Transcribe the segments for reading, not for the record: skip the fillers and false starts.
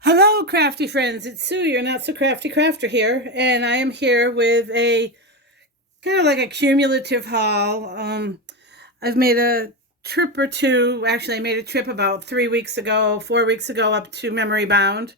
Hello, crafty friends. It's Sue, your not so crafty crafter here, and I am here with a kind of like a cumulative haul. I've made a trip or two. Actually, I made a trip about 3 weeks ago, 4 weeks ago, up to Memory Bound,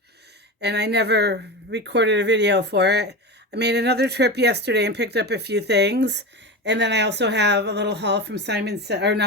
and I never recorded a video for it. I made another trip yesterday and picked up a few things, and then I also have a little haul from not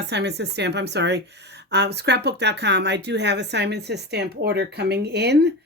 Simon Says Stamp. I'm sorry, scrapbook.com. I do have a Simon Says Stamp order coming in,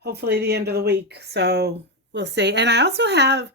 hopefully the end of the week. So we'll see. And I also have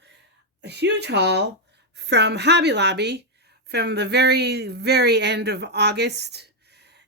a huge haul from Hobby Lobby from the very, very end of August.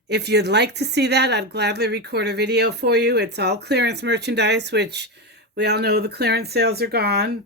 If you'd like to see that, I'd gladly record a video for you. It's all clearance merchandise, which we all know the clearance sales are gone.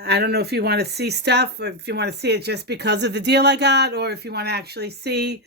I don't know if you want to see stuff, or if you want to see it just because of the deal I got, or if you want to actually see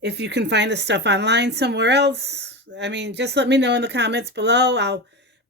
if you can find the stuff online somewhere else. I mean, just let me know in the comments below. I'll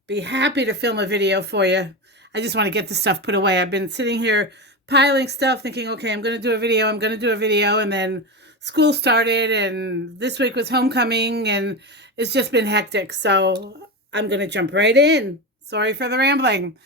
be happy to film a video for you. I just want to get the stuff put away. I've been sitting here piling stuff thinking, okay, I'm going to do a video. I'm going to do a video. And then school started and this week was homecoming and it's just been hectic. So I'm going to jump right in. Sorry for the rambling.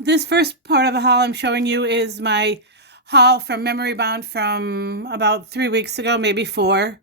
This first part of the haul I'm showing you is my haul from Memory Bound from about 3 weeks ago, maybe 4.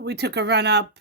We took a run up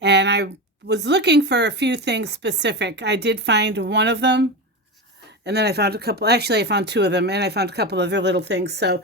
and I was looking for a few things specific. I did find one of them, and then I found a couple. Actually, I found 2 of them, and I found a couple other little things. So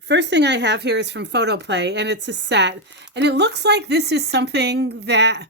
first thing I have here is from Photoplay, and it's a set. And it looks like this is something that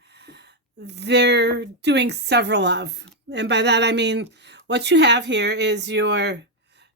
they're doing several of. And by that, I mean, what you have here is your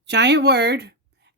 giant word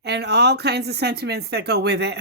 and all kinds of sentiments that go with it,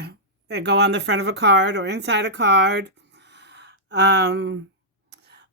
that go on the front of a card or inside a card.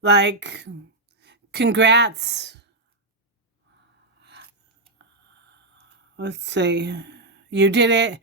Like, congrats. Let's see. You did it.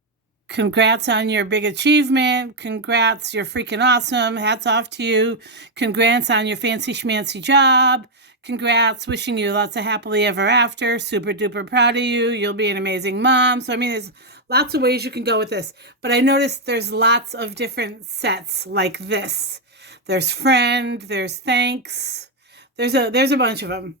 Congrats on your big achievement. Congrats, you're freaking awesome. Hats off to you. Congrats on your fancy schmancy job. Congrats, wishing you lots of happily ever after. Super duper proud of you. You'll be an amazing mom. So, I mean, there's lots of ways you can go with this. But I noticed there's lots of different sets like this. There's friend, there's thanks. There's a bunch of them.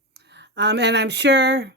And I'm sure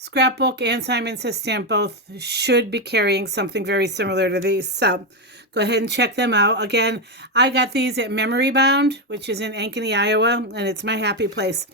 Scrapbook and Simon Says Stamp both should be carrying something very similar to these. So go ahead and check them out. Again, I got these at Memory Bound, which is in Ankeny, Iowa, and it's my happy place.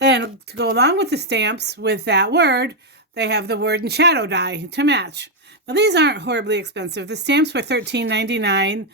And to go along with the stamps with that word, they have the word and shadow die to match. Now, these aren't horribly expensive. The stamps were $13.99.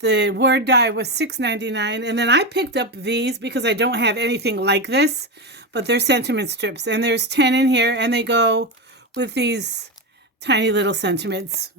The word die was $6.99. And then I picked up these because I don't have anything like this, but they're sentiment strips. And there's 10 in here, and they go with these tiny little sentiments.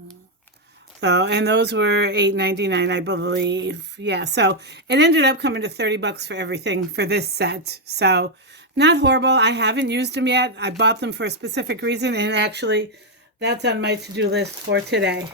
So, and those were $8.99, I believe. Yeah, so it ended up coming to $30 for everything for this set. So, not horrible. I haven't used them yet. I bought them for a specific reason, and actually, that's on my to-do list for today.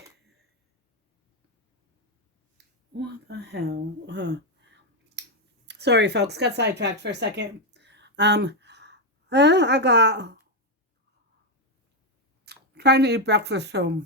What the hell? Sorry, folks. Got sidetracked for a second. I got trying to eat breakfast, so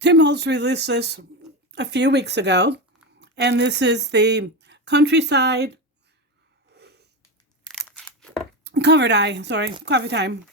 Tim Holtz released this a few weeks ago, and this is the Countryside cover die. Sorry, coffee time.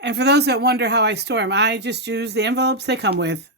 And for those that wonder how I store them, I just use the envelopes they come with.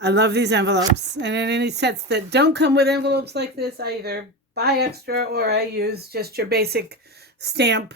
I love these envelopes. And in any sets that don't come with envelopes like this, I either buy extra or I use just your basic stamp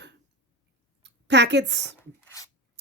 packets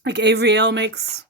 like Avery Ale makes.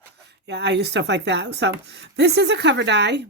Yeah, I use stuff like that. So this is a cover die.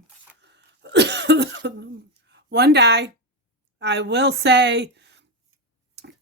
One die. I will say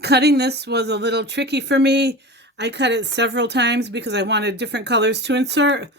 cutting this was a little tricky for me. I cut it several times because I wanted different colors to insert.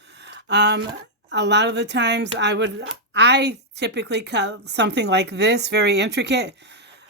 A lot of the times I typically cut something like this, very intricate,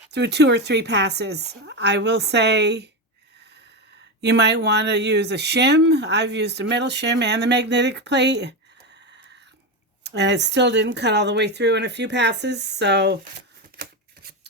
through 2 or 3 passes. I will say you might want to use a shim. I've used a metal shim and the magnetic plate, and it still didn't cut all the way through in a few passes, so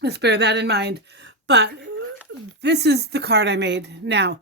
let's bear that in mind. But this is the card I made. Now,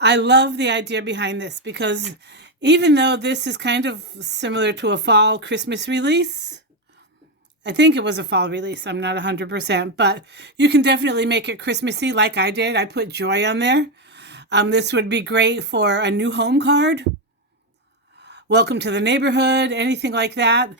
I love the idea behind this because even though this is kind of similar to a fall Christmas release, I think it was a fall release. I'm not 100%, but you can definitely make it Christmassy like I did. I put joy on there. This would be great for a new home card, welcome to the neighborhood, anything like that.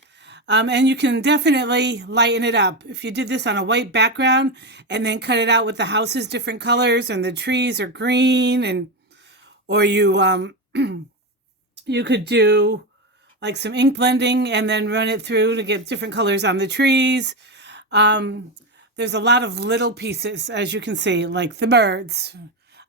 And you can definitely lighten it up. If you did this on a white background and then cut it out with the houses different colors and the trees are green, and or you could do like some ink blending and then run it through to get different colors on the trees. There's a lot of little pieces, as you can see, like the birds.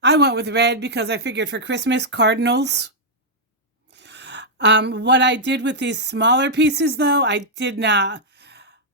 I went with red because I figured for Christmas, cardinals. What I did with these smaller pieces, though, I did not.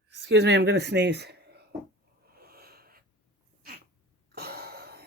Excuse me, I'm going to sneeze.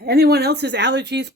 Anyone else's allergies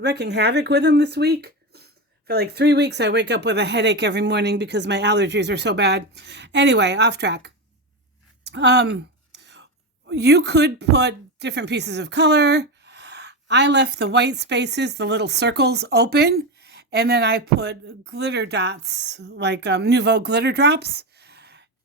wrecking havoc with them this week? For like 3 weeks, I wake up with a headache every morning because my allergies are so bad. Anyway, off track. You could put different pieces of color. I left the white spaces, the little circles, open, and then I put glitter dots, like Nouveau glitter drops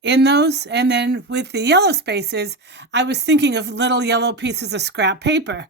in those. And then with the yellow spaces, I was thinking of little yellow pieces of scrap paper.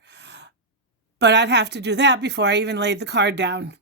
But I'd have to do that before I even laid the card down.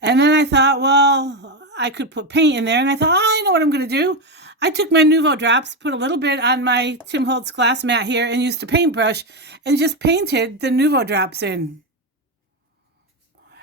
And then I thought, well, I could put paint in there. And I thought, I know what I'm going to do. I took my Nouveau drops, put a little bit on my Tim Holtz glass mat here, and used a paintbrush and just painted the Nouveau drops in.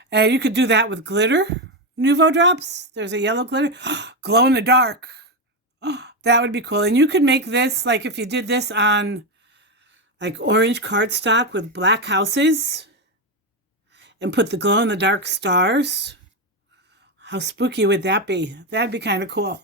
And you could do that with glitter Nouveau drops. There's a yellow glitter. Glow in the dark. That would be cool. And you could make this, like if you did this on like orange cardstock with black houses and put the glow in the dark stars. How spooky would that be? That'd be kind of cool.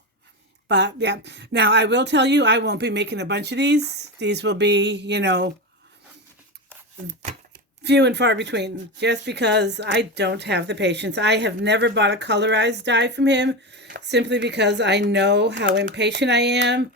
But yeah, now I will tell you, I won't be making a bunch of these. These will be, few and far between, just because I don't have the patience. I have never bought a colorized die from him simply because I know how impatient I am.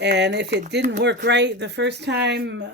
And if it didn't work right the first time,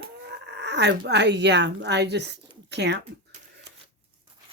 I just can't.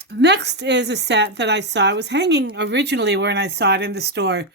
Next is a set that I saw. It was hanging originally when I saw it in the store.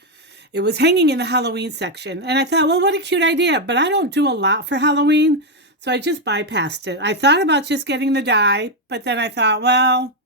It was hanging in the Halloween section. And I thought, well, what a cute idea. But I don't do a lot for Halloween, so I just bypassed it. I thought about just getting the die, but then I thought, well,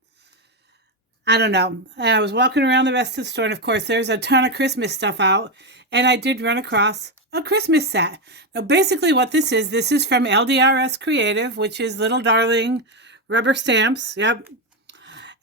I don't know. And I was walking around the rest of the store, and of course, there's a ton of Christmas stuff out. And I did run across a Christmas set. Now, basically what this is from LDRS Creative, which is Little Darling rubber stamps. Yep.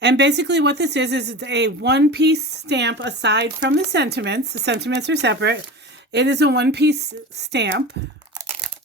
And basically what this is it's a one-piece stamp aside from the sentiments. The sentiments are separate. It is a one-piece stamp.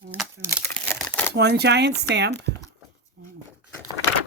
It's one giant stamp.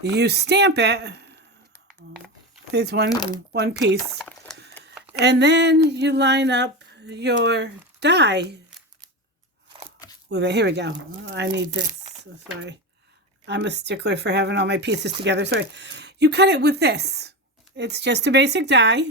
You stamp it. There's one piece. And then you line up your die with it. Here we go. I need this. Sorry. I'm a stickler for having all my pieces together. Sorry. You cut it with this. It's just a basic die.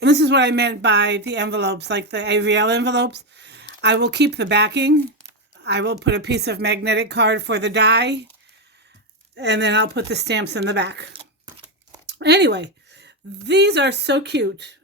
And this is what I meant by the envelopes, like the AVL envelopes. I will keep the backing. I will put a piece of magnetic card for the die. And then I'll put the stamps in the back. Anyway, these are so cute.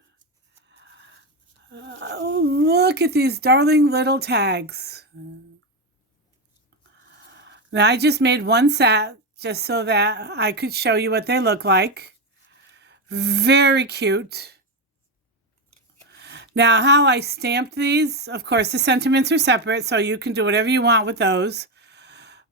Look at these darling little tags. Now, I just made one set just so that I could show you what they look like. Very cute. Now, how I stamped these, of course, the sentiments are separate, so you can do whatever you want with those.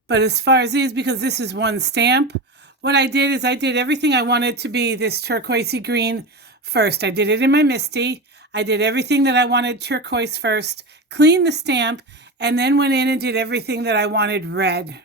But as far as these, because this is one stamp, what I did is I did everything I wanted to be this turquoisey green first. I did it in my Misty. I did everything that I wanted turquoise first, cleaned the stamp, and then went in and did everything that I wanted red.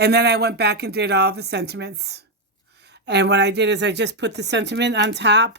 And then I went back and did all the sentiments. And what I did is I just put the sentiment on top,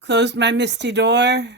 closed my Misty door.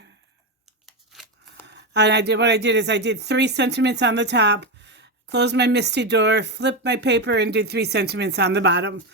And I did 3 sentiments on the top, closed my Misty door, flipped my paper, and did 3 sentiments on the bottom.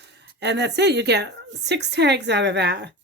And that's it. You get 6 tags out of that.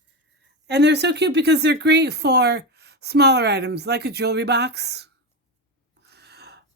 And they're so cute because they're great for smaller items, like a jewelry box.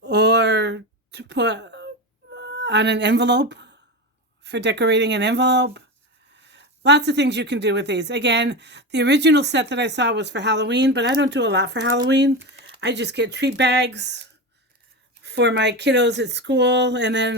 Or to put on an envelope. for decorating an envelope. Lots of things you can do with these. Again, the original set that I saw was for Halloween, but I don't do a lot for Halloween. I just get treat bags for my kiddos at school, and then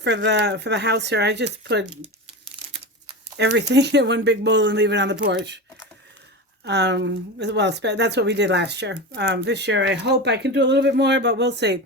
for the house here, I just put everything in one big bowl and leave it on the porch. Well, that's what we did last year. This year, I hope I can do a little bit more, but we'll see.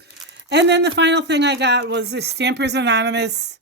And then the final thing I got was the Stampers Anonymous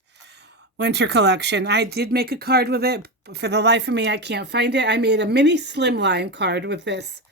Winter Collection. I did make a card with it, but for the life of me, I can't find it. I made a mini slimline card with this,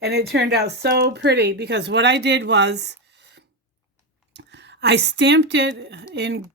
and it turned out so pretty because what I did was I stamped it in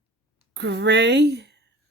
gray,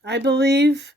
I believe.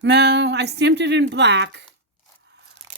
No, I stamped it in black.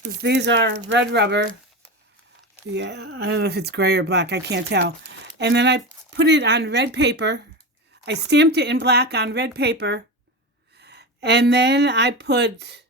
These are red rubber. Yeah, I don't know if it's gray or black. I can't tell. And then I put it on red paper. I stamped it in black on red paper. And then I put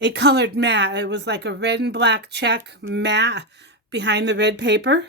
a colored mat. It was like a red and black check mat behind the red paper.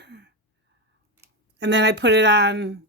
And then I put it on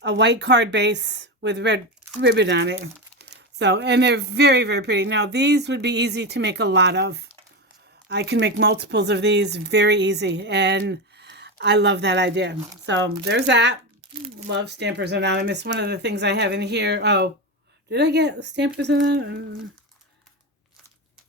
a white card base with red ribbon on it. So, and they're very, very pretty. Now, these would be easy to make a lot of. I can make multiples of these very easy, and I love that idea. So, there's that. Love Stampers Anonymous. One of the things I have in here, oh, did I get Stampers Anonymous?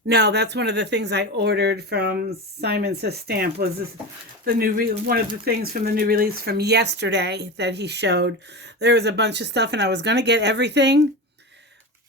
No, that's one of the things I ordered from Simon Says Stamp, was this, one of the things from the new release from yesterday that he showed. There was a bunch of stuff, and I was going to get everything,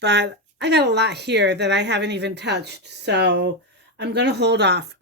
but I got a lot here that I haven't even touched, so I'm going to hold off.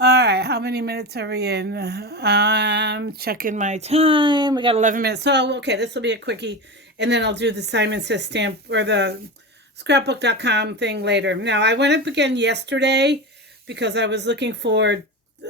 All right, how many minutes are we in? I'm checking my time. We got 11 minutes. So, okay, this will be a quickie, and then I'll do the Simon Says Stamp or the scrapbook.com thing later. Now, I went up again yesterday because I was looking for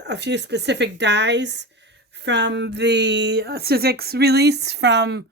a few specific dies from the Sizzix release from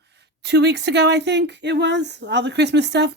2 weeks ago, I think it was, all the Christmas stuff.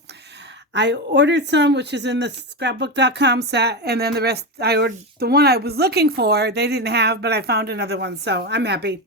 I ordered some, which is in the scrapbook.com set, and then the rest, I ordered the one I was looking for, they didn't have, but I found another one, so I'm happy.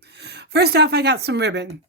First off, I got some ribbon,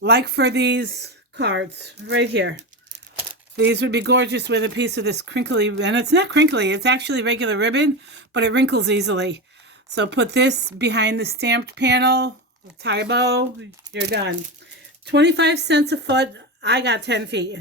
like for these cards right here. These would be gorgeous with a piece of this crinkly, and it's not crinkly, it's actually regular ribbon, but it wrinkles easily. So put this behind the stamped panel, tie a bow, you're done. 25 cents a foot, I got 10 feet.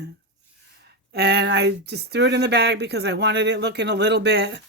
And I just threw it in the bag because I wanted it looking a little bit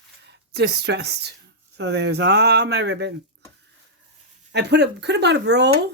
distressed. So there's all my ribbon. I could have bought a roll,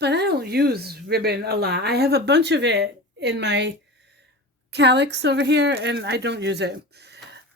but I don't use ribbon a lot. I have a bunch of it in my calyx over here, and I don't use it.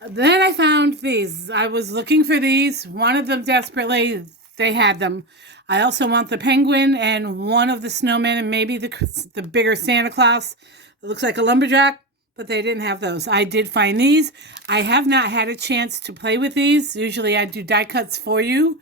Then I found these. I was looking for these, wanted them desperately. They had them. I also want the penguin and one of the snowmen and maybe the bigger Santa Claus. It looks like a lumberjack, but they didn't have those. I did find these. I have not had a chance to play with these. Usually I do die cuts for you,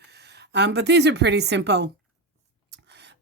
but these are pretty simple.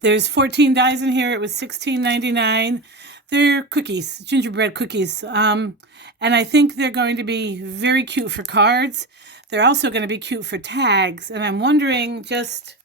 There's 14 dies in here. It was $16.99. They're cookies, gingerbread cookies. And I think they're going to be very cute for cards. They're also going to be cute for tags. And I'm wondering, just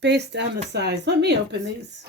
based on the size, let me open these.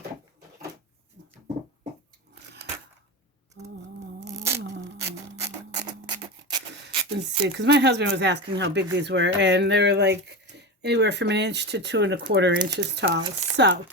Let's see, because my husband was asking how big these were, and they were like anywhere from 1 inch to 2 1/4 inches tall. So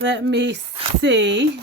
let me see.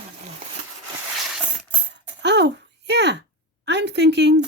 Oh, yeah. I'm thinking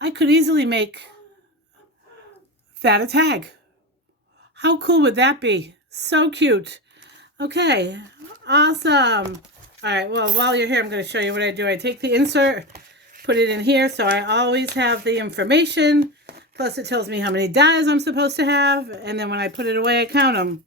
I could easily make that a tag. How cool would that be? So cute. Okay. Awesome. All right. Well, while you're here, I'm going to show you what I do. I take the insert, put it in here, so I always have the information. Plus, it tells me how many dies I'm supposed to have. And then when I put it away, I count them.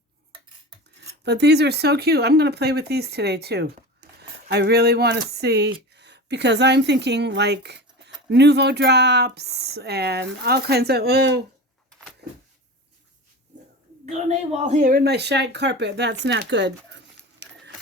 But these are so cute. I'm going to play with these today, too. I really want to see, because I'm thinking like Nouveau drops and all kinds of, oh, going AWOL here in my shag carpet. That's not good.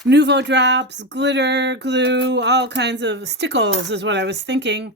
Nouveau drops, glitter, glue, all kinds of stickles is what I was thinking.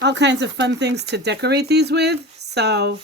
All kinds of fun things to decorate these with. So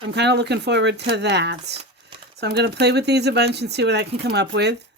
I'm kind of looking forward to that. So I'm going to play with these a bunch and see what I can come up with.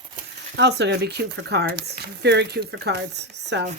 Also going to be cute for cards. Very cute for cards. So,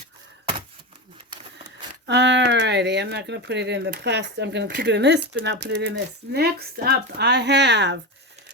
alrighty. I'm not going to put it in the plastic. I'm going to keep it in this, but not put it in this. Next up, I have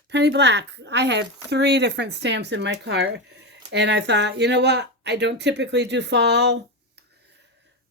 Penny Black. I had 3 different stamps in my cart. And I thought, you know what? I don't typically do fall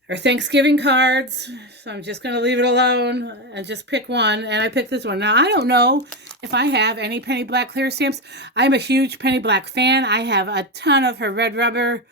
or Thanksgiving cards, so I'm just going to leave it alone and just pick one, and I picked this one. Now, I don't know if I have any Penny Black clear stamps. I'm a huge Penny Black fan. I have a ton of her red rubber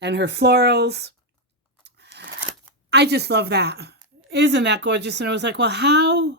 and her florals. I just love that. Isn't that gorgeous? And I was like, well, how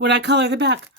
would I color the back?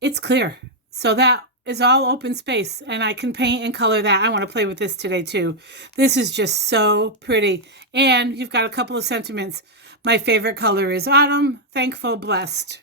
It's clear. So that is all open space, and I can paint and color that. I want to play with this today too. This is just so pretty. And you've got a couple of sentiments. My favorite color is autumn, thankful, blessed.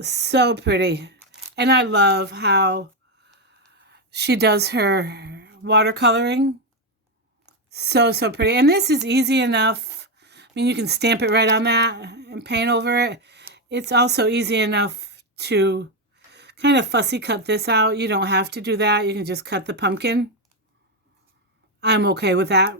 So pretty. And I love how she does her watercoloring. So pretty. And this is easy enough. I mean, you can stamp it right on that and paint over it. It's also easy enough to kind of fussy cut this out. You don't have to do that. You can just cut the pumpkin. I'm okay with that.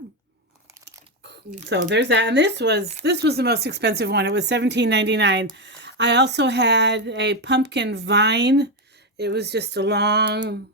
So there's that. And this was the most expensive one. It was $17.99. I also had a pumpkin vine. It was just a long,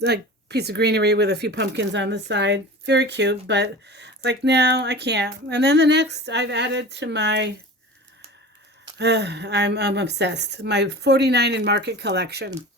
like, piece of greenery with a few pumpkins on the side. Very cute, but it's like, no, I can't. And then the next I've added to my I'm obsessed. My 49 in Market collection.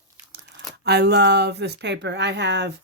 I love this paper. I have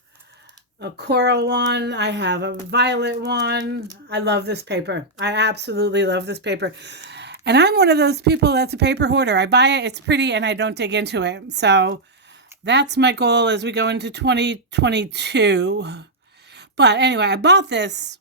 a coral one. I have a violet one. I love this paper. I absolutely love this paper. And I'm one of those people that's a paper hoarder. I buy it, it's pretty, and I don't dig into it. So that's my goal as we go into 2022. But anyway, I bought this.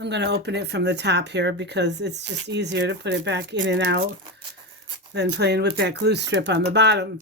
I'm going to open it from the top here because it's just easier to put it back in and out than playing with that glue strip on the bottom.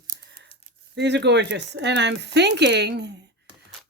These are gorgeous. And I'm thinking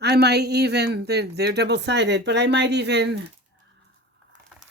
I might even, they're double-sided, but I might even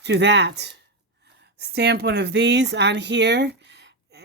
do that. Stamp one of these on here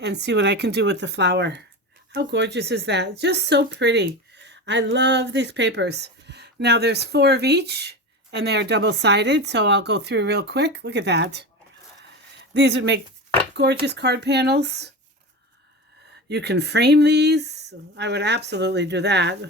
and see what I can do with the flower. How gorgeous is that? Just so pretty. I love these papers. Now there's 4 of each. And they're double-sided, so I'll go through real quick. Look at that. These would make gorgeous card panels. You can frame these. I would absolutely do that.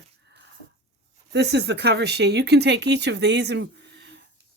This is the cover sheet. You can take each of these and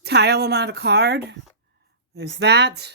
tile them on a card. There's that.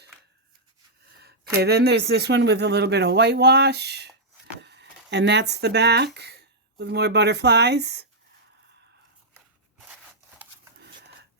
Okay, then there's this one with a little bit of whitewash. And that's the back with more butterflies.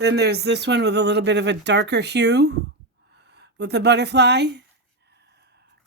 Then there's this one with a little bit of a darker hue with the butterfly.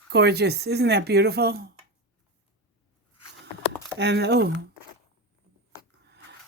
Gorgeous. Isn't that beautiful? And oh.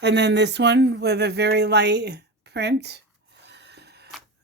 And then this one with a very light print.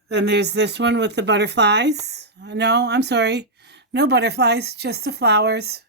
Then there's this one with the butterflies. No, I'm sorry. No butterflies, just the flowers.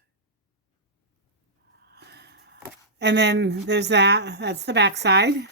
And then there's that. That's the back side.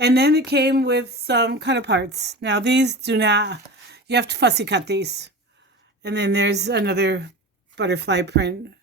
And then it came with some cut parts. Now these do not, you have to fussy cut these. And then there's another butterfly print.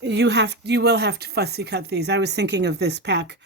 You will have to fussy cut these. I was thinking of this pack,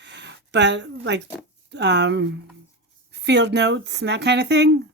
but like field notes and that kind of thing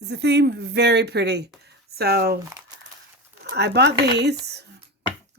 is the theme. Very pretty. So I bought these.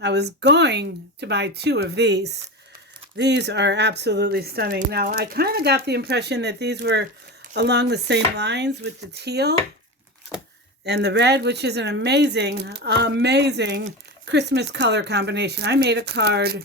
I was going to buy 2 of these. These are absolutely stunning. Now, I kind of got the impression that these were along the same lines with the teal and the red, which is an amazing, amazing Christmas color combination. I made a card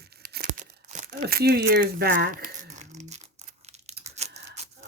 a few years back.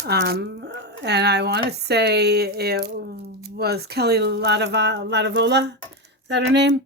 And I want to say it was Kelly Latavola, is that her name?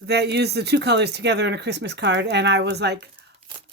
That used the 2 colors together in a Christmas card, and I was like,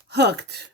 hooked.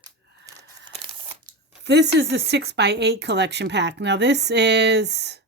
This is the 6x8 collection pack. Now this is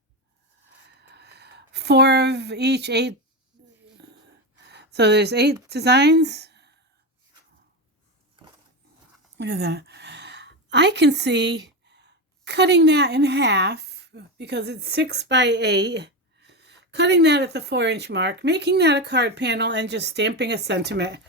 4 of each 8. So there's 8 designs. Look at that. I can see cutting that in half because it's 6x8. cutting that at the 4-inch mark, making that a card panel, and just stamping a sentiment.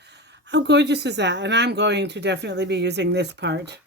How gorgeous is that? And I'm going to definitely be using this part.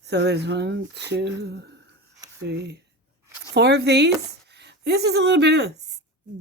So there's 1, 2, 3, 4 of these. This is a little bit of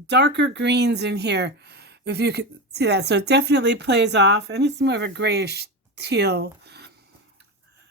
darker greens in here, if you could see that. So it definitely plays off, and it's more of a grayish teal.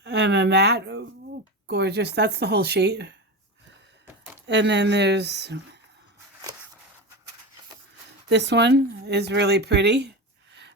And then that, oh, gorgeous. That's the whole sheet. And then there's this one is really pretty.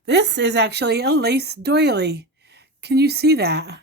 This is actually a lace doily. Can you see that?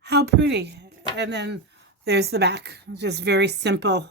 How pretty. And then there's the back. Just very simple.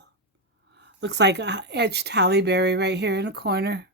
Looks like a edged holly berry right here in the corner.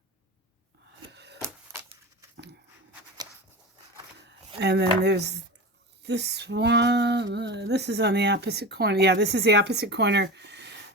And then there's this one. This is on the opposite corner. Yeah, this is the opposite corner.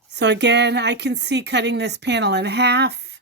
So again, I can see cutting this panel in half,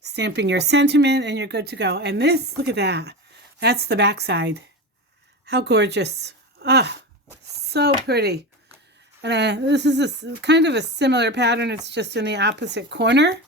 stamping your sentiment, and you're good to go. And this, look at that. That's the back side. How gorgeous. Ah, so pretty. And this is kind of a similar pattern. It's just in the opposite corner.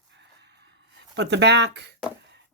But the back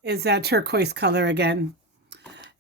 is that turquoise color again.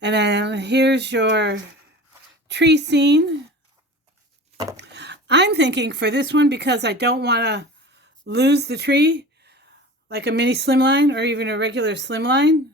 And then here's your tree scene. I'm thinking for this one, because I don't want to lose the tree, like a mini slimline or even a regular slimline,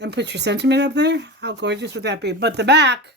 and put your sentiment up there. How gorgeous would that be? But the back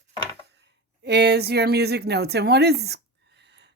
is your music notes. And what is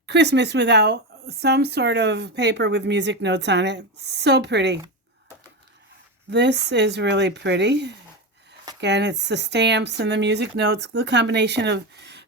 Christmas without some sort of paper with music notes on it? So pretty. This is really pretty. Again, it's the stamps and the music notes, the combination of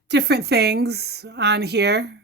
different things on here.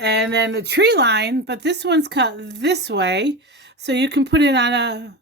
And then the tree line, but this one's cut this way, so you can put it on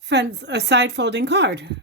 a side folding card.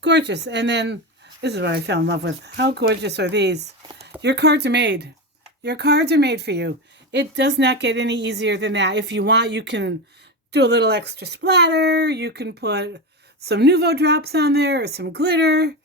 Gorgeous. And then this is what I fell in love with. How gorgeous are these? Your cards are made. Your cards are made for you. It does not get any easier than that. If you want, you can do a little extra splatter. You can put some Nuvo drops on there or some glitter.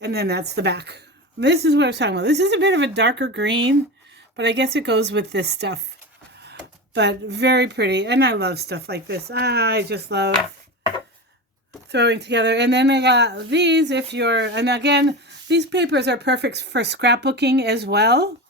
And then that's the back. This is what I was talking about. This is a bit of a darker green, but I guess it goes with this stuff. But very pretty. And I love stuff like this. I just love throwing together. And then I got these and again, these papers are perfect for scrapbooking as well.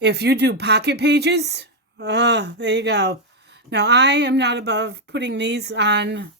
If you do pocket pages, oh, there you go. Now, I am not above putting these on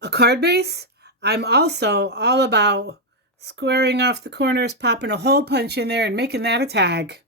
a card base. I'm also all about squaring off the corners, popping a hole punch in there, and making that a tag.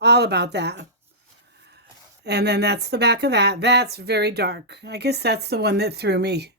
All about that. And then that's the back of that. That's very dark. I guess that's the one that threw me.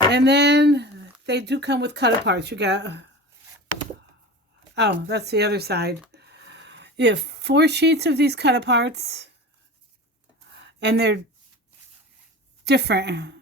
And then they do come with cut-aparts. You got... Oh, that's the other side. You have 4 sheets of these cut-aparts. And they're different.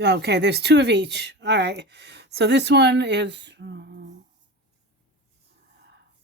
Okay, there's 2 of each. All right. So this one is...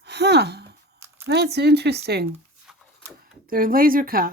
Huh. That's interesting. They're laser cut.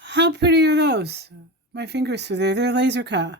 How pretty are those? My fingers through there. They're laser cut.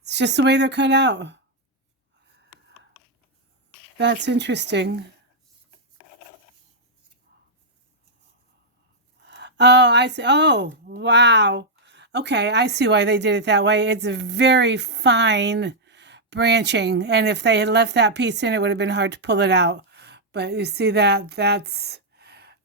It's just the way they're cut out. That's interesting. Oh, I see. Oh, wow. Okay, I see why they did it that way. It's a very fine branching, and if they had left that piece in, it would have been hard to pull it out. But you see that? That's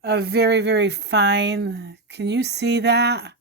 a very, very fine. Can you see that?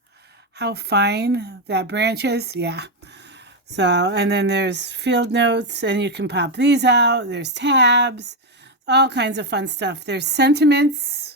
How fine that branch is? Yeah. So, and then there's field notes, and you can pop these out. There's tabs, all kinds of fun stuff. There's sentiments.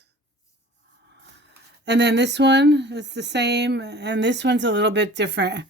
And then this one is the same, and this one's a little bit different.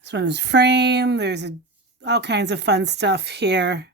This one is frame. There's all kinds of fun stuff here,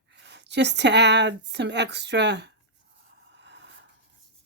just to add some extra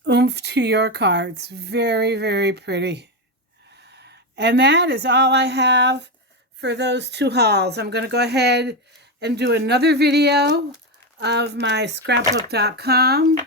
oomph to your cards. Very, very pretty. And that is all I have for those 2 hauls. I'm going to go ahead and do another video of my scrapbook.com.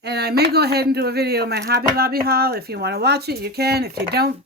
And I may go ahead and do a video of my Hobby Lobby haul. If you want to watch it, you can. If you don't,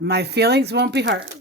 my feelings won't be hurt.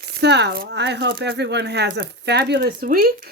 So, I hope everyone has a fabulous week.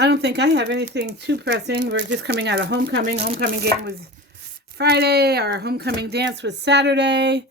I don't think I have anything too pressing. We're just coming out of homecoming. Homecoming game was Friday. Our homecoming dance was Saturday.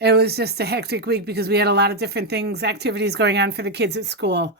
It was just a hectic week because we had a lot of different things, activities going on for the kids at school.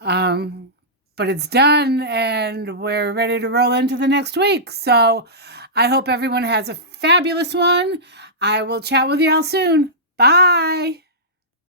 But it's done and we're ready to roll into the next week. So I hope everyone has a fabulous one. I will chat with y'all soon. Bye.